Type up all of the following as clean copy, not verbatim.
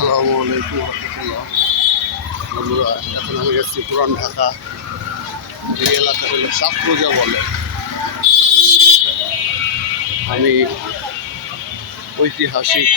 আসসালামু আলাইকুম রহমতুল্লাহ। বন্ধুরা, এখন আমি যাচ্ছি পুরান ঢাকা। এই এলাকা হলো সাতরোজা বলে। আমি ঐতিহাসিক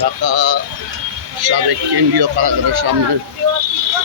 ঢাকা সাবেক কেন্দ্রীয় কারাগারের সামনে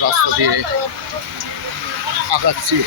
রাস্তা দিয়ে আগাচ্ছি।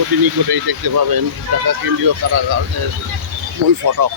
অতি নিকটেই দেখতে পাবেন ঢাকা কেন্দ্রীয় কারাগারের মূল ফটক।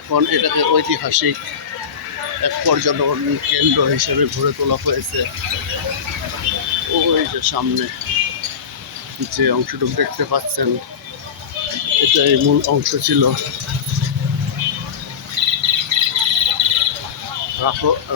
এখন এটাকে ঐতিহাসিক এক পর্যটন কেন্দ্র হিসেবে গড়ে তোলা হয়েছে। ওই যে সামনে যে অংশটুকু দেখতে পাচ্ছেন, এটাই মূল অংশ ছিল।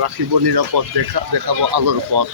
রাখিব নিরাপদ, দেখাবো আলোর পথ।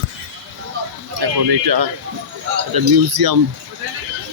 এখন এটা মিউজিয়াম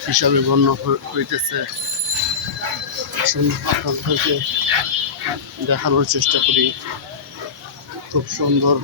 হিসাবে গণ্য হইতেছে। আপনাদেরকে দেখানোর চেষ্টা করি। খুব সুন্দর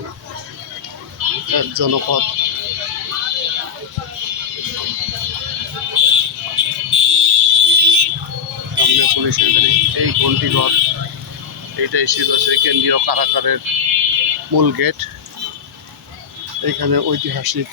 এক জনপদ। সামনে পুলিশের গাড়ি, এই ঘণ্টিঘর, এইটাই ছিল সেই কেন্দ্রীয় কারাগারের মূল গেট। এখানে ঐতিহাসিক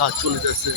কাজ চলিতেছে।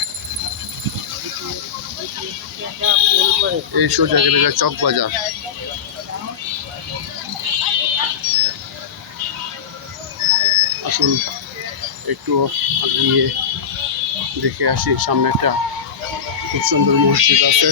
এই সোজা গেলে চকবাজার। আসুন একটু আগে গিয়ে দেখে আসি। সামনে একটা খুব সুন্দর মসজিদ আছে,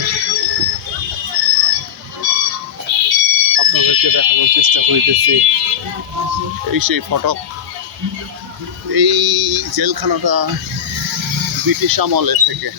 আপনাদেরকে দেখানোর চেষ্টা করিতেছি। এই সেই ফটক। এই জেলখানাটা ব্রিটিশ আমলের থেকে।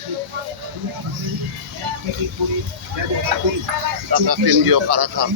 ঢাকা কেন্দ্রীয় কারাগার।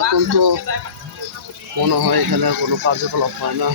এখন তো মনে হয় এখানে কোনো কার্যকলাপ হয় না।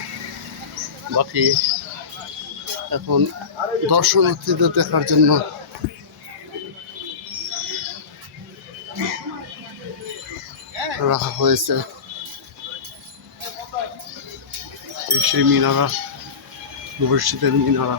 বাকি এখন দর্শনার্থীদের দেখার জন্য রাখা হয়েছে। এই সেই মিনারা, মসজিদের মিনারা।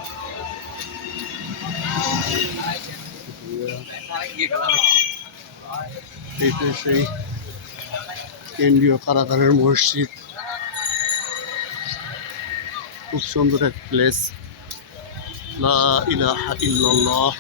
এইটা সেই কেন্দ্রীয় কারাগারের মসজিদ। খুব সুন্দর এক প্লেস। লা ইলাহা ইল্লাল্লাহ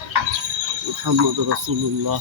মুহাম্মাদুর রাসূলুল্লাহ।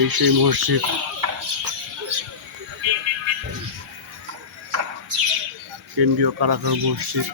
এই সেই মসজিদ। কেন্দ্রীয় কারাগার মসজিদ।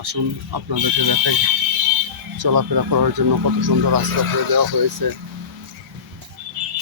আসুন আপনাদেরকে দেখাই। চলাফেরা করার জন্য কত সুন্দর রাস্তা করে দেওয়া হয়েছে।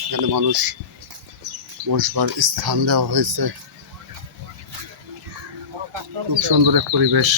এখানে মানুষ বসবার স্থান দেওয়া হয়েছে। খুব সুন্দর এক পরিবেশ।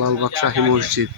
লালবাগ শাহী মসজিদ।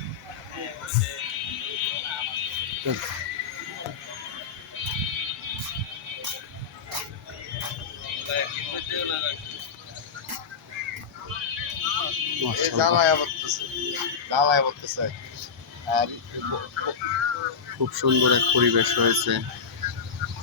খুব সুন্দর এক পরিবেশ রয়েছে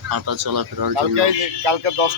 হাঁটা চলাফেরার জন্য। কালকে 10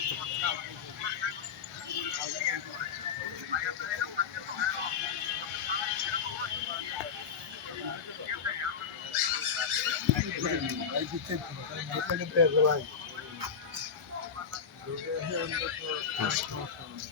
Gracias.